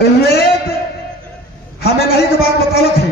वेद हमें नहीं के बात बतावत है।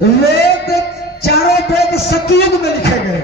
वेद चारों वेद सतयुग में लिखे गए।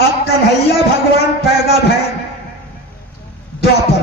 अब कन्हैया भगवान पैदा भय द्वापर।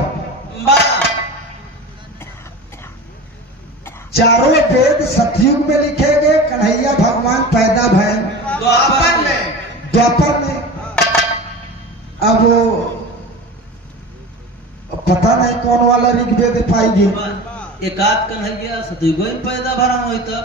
चारों वेद सतयुग में लिखे गए, कन्हैया भगवान पैदा भय द्वापर में। अब वो पता नहीं कौन वाला ऋग्वेद पाएगी। एकाध कन्हैया सतयुग में पैदा भरा हुई तब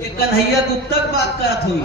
एक कन्हैया गुप्तक बात करत हुई।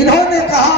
इन्होंने कहा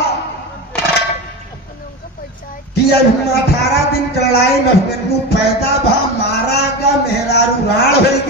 कि अब 18 दिन की लड़ाई में अभिमन्यु पैदा भा, मारा का मेहरारू राण हो गई।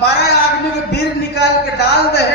बड़े आदमी के बीर निकाल के डाल दे।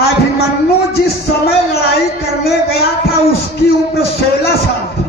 अभिमन्यु जिस समय लड़ाई करने गया था उसकी उम्र 16 साल थी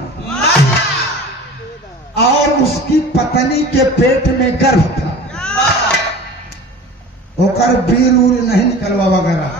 और उसकी पत्नी के पेट में गर्भ था। होकर वीर उर नहीं निकलवा वगैरह।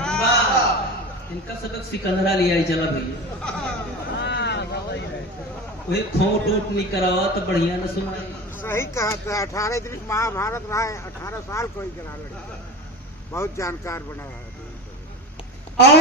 इनका सबक सिकंदरा लिया चला भैया। वही खोट ओट नहीं करावा तो बढ़िया न सुनाई। सही कहा था। 18 दिन महाभारत रहा है, 18 साल कोई करा लड़का, बहुत जानकार बना रहा है। और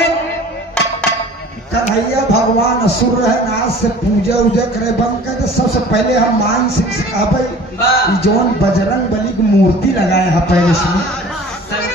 कन्हैया भगवान असुर है, नाथ से पूजा उजा करे बंद कर दे। सबसे पहले हम मानसिक सिखावे जोन बजरंग बली की मूर्ति लगाए है पहले से।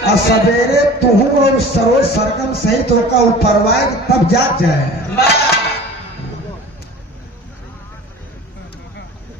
और सवेरे तुहू और सरोज सरगम सहित होकर ऊपरवाए तब जाग जाए,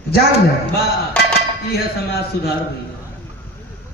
जान जाए। यह समाज सुधार भैया।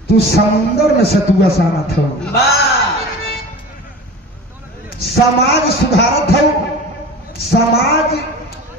तू समुंदर में सतुआ सानत हो, समाज सुधारत हो। समाज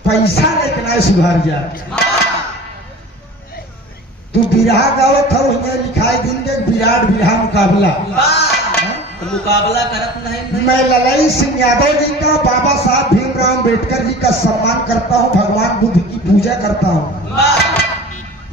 पैसा लेके नहीं सुधार जाए। तू बिरहा गावत हो, इन्हें लिखाई दिन के विराट बिरहा मुकाबला। तो मुकाबला करत नहीं। मैं ललई सिंह यादव जी का, बाबा साहब भीमराव अम्बेडकर जी का सम्मान करता हूँ, भगवान बुद्ध की पूजा करता हूँ।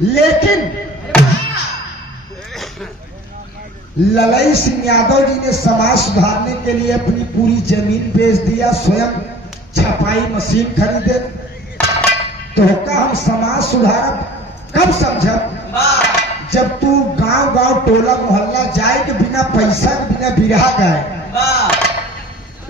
लेकिन ललई सिंह यादव जी ने समाज सुधारने के लिए अपनी पूरी जमीन बेच दिया, स्वयं छपाई मशीन खरीदे। तो का हम समाज सुधारक कब समझब? जब तू गांव गांव टोला मोहल्ला जाए के बिना पैसा के बिना बिरहा गाए,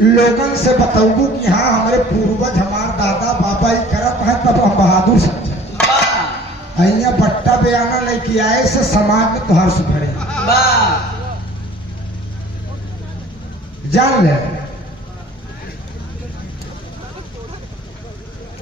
लोगन से बताऊंगू कि हाँ हमारे पूर्वज हमारे दादा बाबा ही करत है, तब हम बहादुर समझे। अहिया बट्टा बयाना लेके आए से समाज में तुहार सुधरे। जान ले।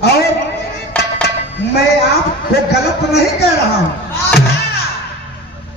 और मैं आपको गलत नहीं कह रहा हूं।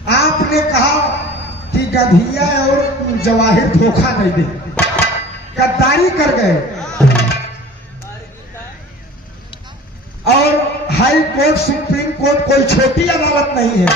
आपने कहा कि गधिया और जवाहिर धोखा नहीं दे, गद्दारी कर गए। और हाई कोर्ट सुप्रीम कोर्ट कोई छोटी अदालत नहीं है।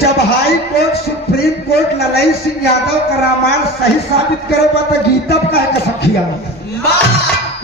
जब हाई कोर्ट सुप्रीम कोर्ट ललई सिंह यादव का रामायण सही साबित करेगा तो गीता का कसम खिया।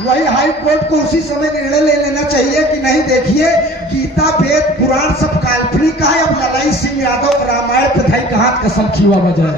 वही हाई कोर्ट को उसी समय निर्णय ले लेना चाहिए कि नहीं देखिए गीता वेद पुराण सब काल्पनिक है, अब ललई सिंह यादव रामायण पे धाई कहा कसम खिया बजाय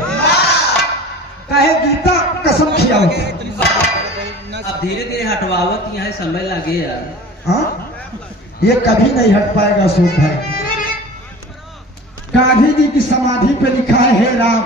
कहे गीता कसम खिया। अब धीरे धीरे हटवावत यहाँ समय लगे यार। हाँ ये कभी नहीं हट पाएगा अशोक भाई। गांधी जी की समाधि पे लिखा है हे राम,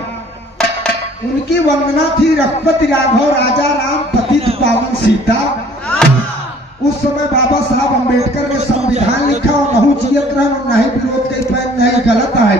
उनकी वंदना थी रघुपति राघव राजा राम पतित पावन सीता। उस समय बाबा साहब अम्बेडकर ने संविधान लिखा और नहु जियत रहे और नहीं विरोध के पैन नहीं गलत है।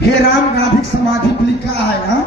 हे राम गांधी समाधि पे लिखा है हा?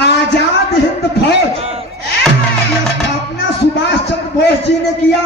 आजाद हिंद फौज की स्थापना सुभाष चंद्र बोस जी ने किया।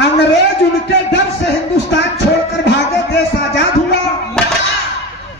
अंग्रेज उनके डर से हिंदुस्तान छोड़कर भागे, देश आजाद हुआ।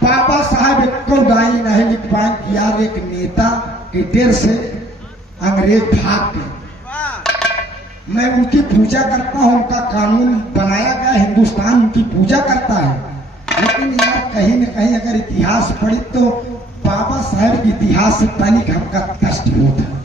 बाबा साहब एक दाई नहीं लिख पाए कि यार एक नेता के डर से अंग्रेज भाग गए। मैं उनकी पूजा करता हूं, उनका कानून बनाया गया, हिंदुस्तान उनकी पूजा करता है। लेकिन यार कहीं न कहीं अगर इतिहास पढ़ी तो बाबा साहब के इतिहास से तनिक हमका कष्ट होता है।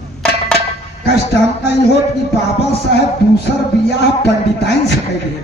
कष्ट हमका ये हो कि बाबा साहब दूसर बियाह पंडिताइन से कैले,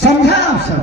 समझा आप सब?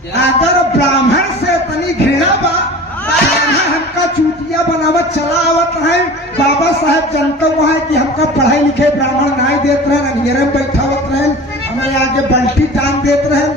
अगर ब्राह्मण से तनी घृणा बा, ब्राह्मण हमका चूतिया बनावत चला आवत है। बाबा साहब जानते हुआ है कि हमका पढ़ाई लिखे ब्राह्मण नाई देते रहे, अंधेरे में बैठावत रहे, हमारे आगे बल्टी टांग देते रहे।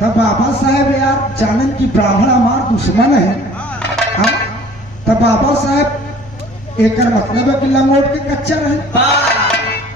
तब बाबा साहब यार जानन की ब्राह्मण हमार दुश्मन है। तब बाबा साहब एक मतलब है कि लंगोट के कच्चा रहे।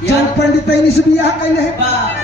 जन पंडित से बियाह कैले है।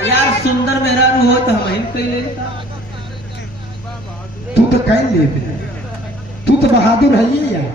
यार सुंदर मेरा रू हो तो हम कैले। तू तो कह ले, तू तो बहादुर है ये यार।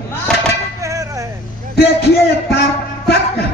देखिए ये तर्क है।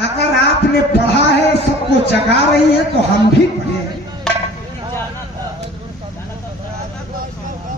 अगर आपने पढ़ा है, सबको जगा रही है, तो हम भी पढ़े हैं।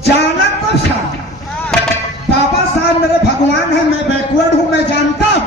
जाना तो साहब बाबा साहब मेरे भगवान है, मैं बैकवर्ड हूं, मैं जानता हूं।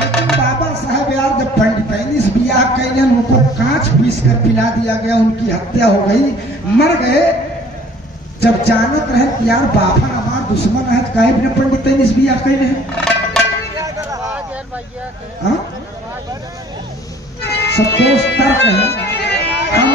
लेकिन बाबा साहब यार जब पंडितैनी से बियाह कैले, उनको कांच पीस कर पिला दिया गया, उनकी हत्या हो गई, मर गए। जब जानत रहे कि यार बाबा हमार दुश्मन है, तो कहे बिना पंडितैनी से बियाह कैले हैं। सब दोस्त तर्क है। हम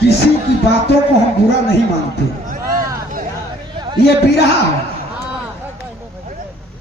किसी की बातों को हम बुरा नहीं मानते, ये बिरहा है।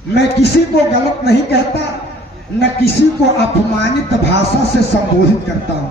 मैं किसी को गलत नहीं कहता, न किसी को अपमानित भाषा से संबोधित करता हूं।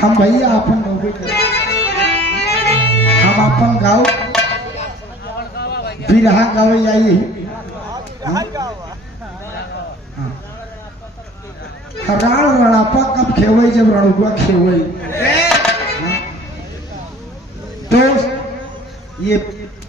हम भैया अपन लोग हम अपन गाँव बिरहा गावे जाइए। राण रणापा कब खेवे, जब रणुआ खेवे। तो ये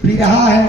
बिरहा है।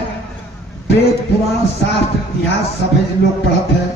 वेद पुराण शास्त्र इतिहास सब है, लोग पढ़ते हैं।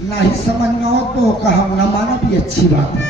ना ही समझ में हो तो हम ना माना भी अच्छी बात है।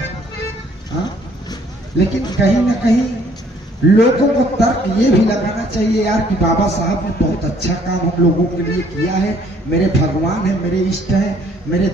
हाँ? लेकिन कहीं ना कहीं लोगों को तर्क ये भी लगाना चाहिए यार कि बाबा साहब ने बहुत अच्छा काम हम लोगों के लिए किया है। मेरे भगवान है, मेरे इष्ट है, मेरे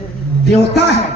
देवता है।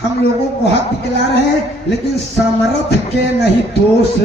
हम लोगों को हक दिखला रहे हैं, लेकिन समर्थ के नहीं दोष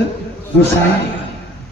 गोसाई।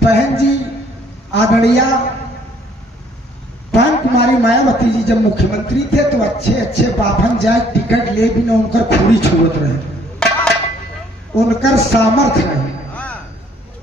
बहन जी आदरणीय बहन कुमारी मायावती जी जब मुख्यमंत्री थे तो अच्छे अच्छे बाभन जाए टिकट ले भी ना उनकर खूरी छुअत रहे, उनकर सामर्थ्य रहे।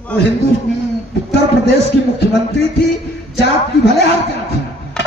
वो हिंदू उत्तर प्रदेश की मुख्यमंत्री थी, जात की भले हर जात थी,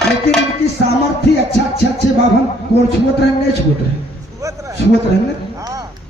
लेकिन उनकी सामर्थ्य अच्छे बाभन कोर छुअत रहे, नहीं छुअत रहे ना,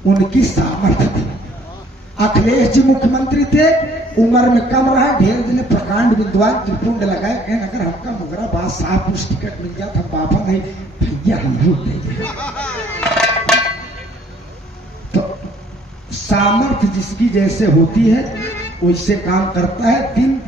उनकी सामर्थ्य थी। अखिलेश जी मुख्यमंत्री थे, उम्र में कम रहा, ढेर दिन प्रकांड विद्वान त्रिपुंड लगाए, कहें अगर हमका मुगरा बात साहब कुछ टिकट मिल जाता हम बाबा नहीं भैया हम वोट देंगे। तो सामर्थ्य जिसकी जैसे होती है वैसे काम करता है। दिन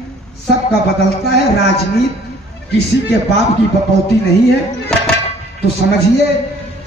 सबका बदलता है, राजनीति किसी के बाप की बपौती नहीं है। तो समझिए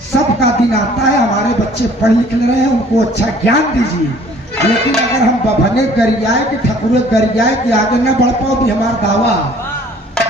सबका दिन आता है। हमारे बच्चे पढ़ लिख रहे हैं, उनको अच्छा ज्ञान दीजिए। लेकिन अगर हम बभने गरियाए के ठकुरे गरियाए के आगे न बढ़ पाओ भी हमारा दावा।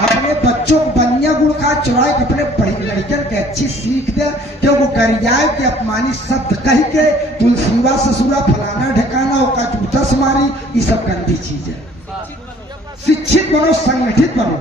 अपने बच्चों को बनिया गुड़ खा चुराए के अपने पढ़ी लड़कियों के अच्छी सीख दे कि वो गरियाए के अपमानित शब्द कह के तुलसीवा ससुरा फलाना ढकाना ओका जूता से मारी, ये सब गंदी चीज है। शिक्षित बनो, संगठित बनो,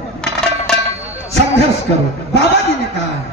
संघर्ष करो। बाबा जी ने कहा है,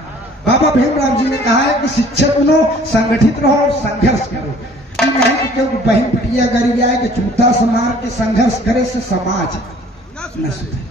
बाबा भीमराव जी ने कहा है कि शिक्षित बनो, संगठित रहो और संघर्ष करो। नहीं कि क्योंकि बहन पिटिया गरिया है कि जूता से मार के संघर्ष करे से समाज न सुधरे।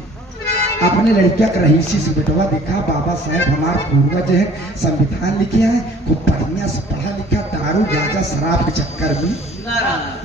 अपने लड़किया का रहीसी से बेटवा देखा, बाबा साहब हमारे पूर्वज है, संविधान लिखे हैं, खूब बढ़िया से पढ़ा लिखा, दारू गांजा शराब के चक्कर में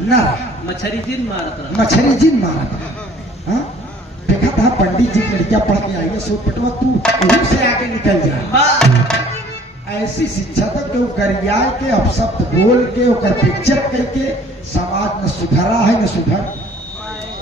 न मछरी जिन मारत हाँ? देखा था पंडित जी लड़कियां पढ़ के आई है, सो बेटवा तू वहीं से आगे निकल जा। ऐसी शिक्षा तक तो गरिया के अपशब्द बोल के ओकर बेइज्जत करके समाज न सुधरा है न सुधर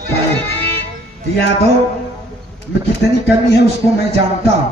पाए। यादव में कितनी कमी है उसको मैं जानता हूं।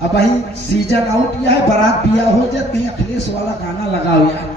अब वही सीजन आउट या है, बारात बिया हो जाए, कहीं अखिलेश वाला गाना लगाओ यार,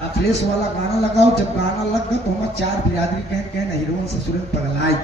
अखिलेश वाला गाना लगाओ। जब गाना लग गया तो हम चार बिरादरी कहें हीरोइन ससुर पगलाई।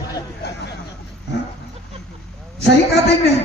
सही कहते नहीं?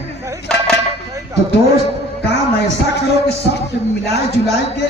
तो दोस्त काम ऐसा करो कि सब मिलाए जुलाए के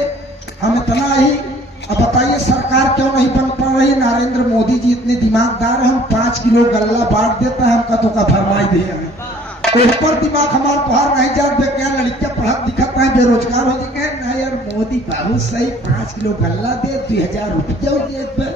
हम इतना ही। अब बताइए सरकार क्यों नहीं बन पा रही? नरेंद्र मोदी जी इतने दिमागदार हैं, हम 5 किलो गल्ला बांट देता है, हमका तो का फरमाई दिए हैं। ऊपर दिमाग हमार तुहार नहीं जात बे क्या लड़कियां पढ़त दिखत नहीं बेरोजगार हो जी कहे नहीं यार मोदी बाबू सही 5 किलो गल्ला दे 2000 रुपया दे बे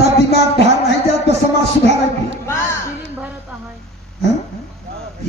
तब दिमाग तुहार नहीं जात बे समाज सुधारेगी हाँ?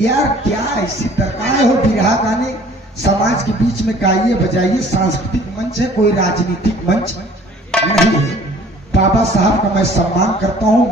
यार क्या ऐसी दरकार हो बिरहा गाने समाज के बीच में गाइए बजाइए सांस्कृतिक मंच है कोई राजनीतिक मंच नहीं है। बाबा साहब का मैं सम्मान करता हूँ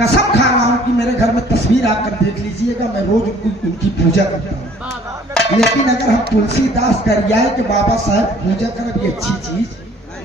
कसम खा रहा हूँ कि मेरे घर में तस्वीर आकर देख लीजिएगा मैं रोज उनकी पूजा करता हूँ लेकिन अगर हम तुलसीदास गरियाए के बाबा साहब पूजा करब ये अच्छी चीज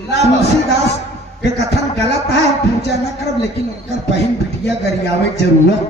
तुलसीदास के कथन गलत है हम पूजा न करब लेकिन उनकर बहन बिटिया गरियावे जरूरत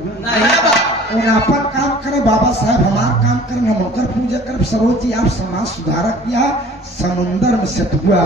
अपन काम करे बाबा साहब हमार काम करे हम उनकर पूजा करब सरोज जी आप समाज सुधारक या समुंदर में सतुआ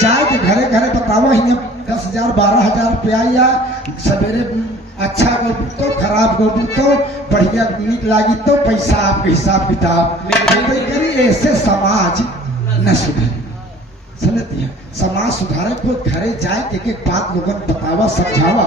चाहे के घरे घरे बताओ हियाँ 10,000 12,000 रुपया या सवेरे अच्छा गोबू तो खराब गोबू तो बढ़िया नीक लागी तो पैसा आपके हिसाब किताब करी ऐसे समाज न सुधरे समझती है समाज सुधारे को घरे जाए एक बात लोगन बतावा समझावा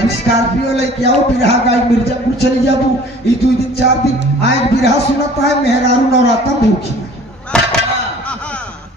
अब स्कॉर्पियो लेके आओ बिरहा गाय मिर्जापुर चली जाबू ई 2 दिन 4 दिन आए बिरहा सुनता है मेहरारू नवरात्र भूखी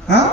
हाँ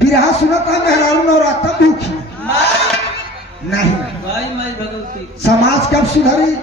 बिरहा सुनता है मेहरारू नवरात्र भूखी नहीं समाज कब सुधरी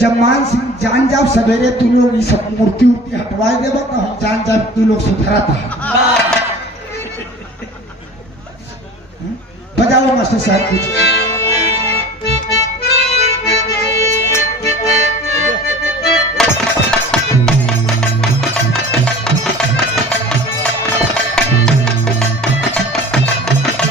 जब मान सिंह जान जाब सवेरे तू लोग सब मूर्ति उर्ति हटवाए देव तो हम जान जाब तू लोग सुधरा था बजाओ मास्टर साहब कुछ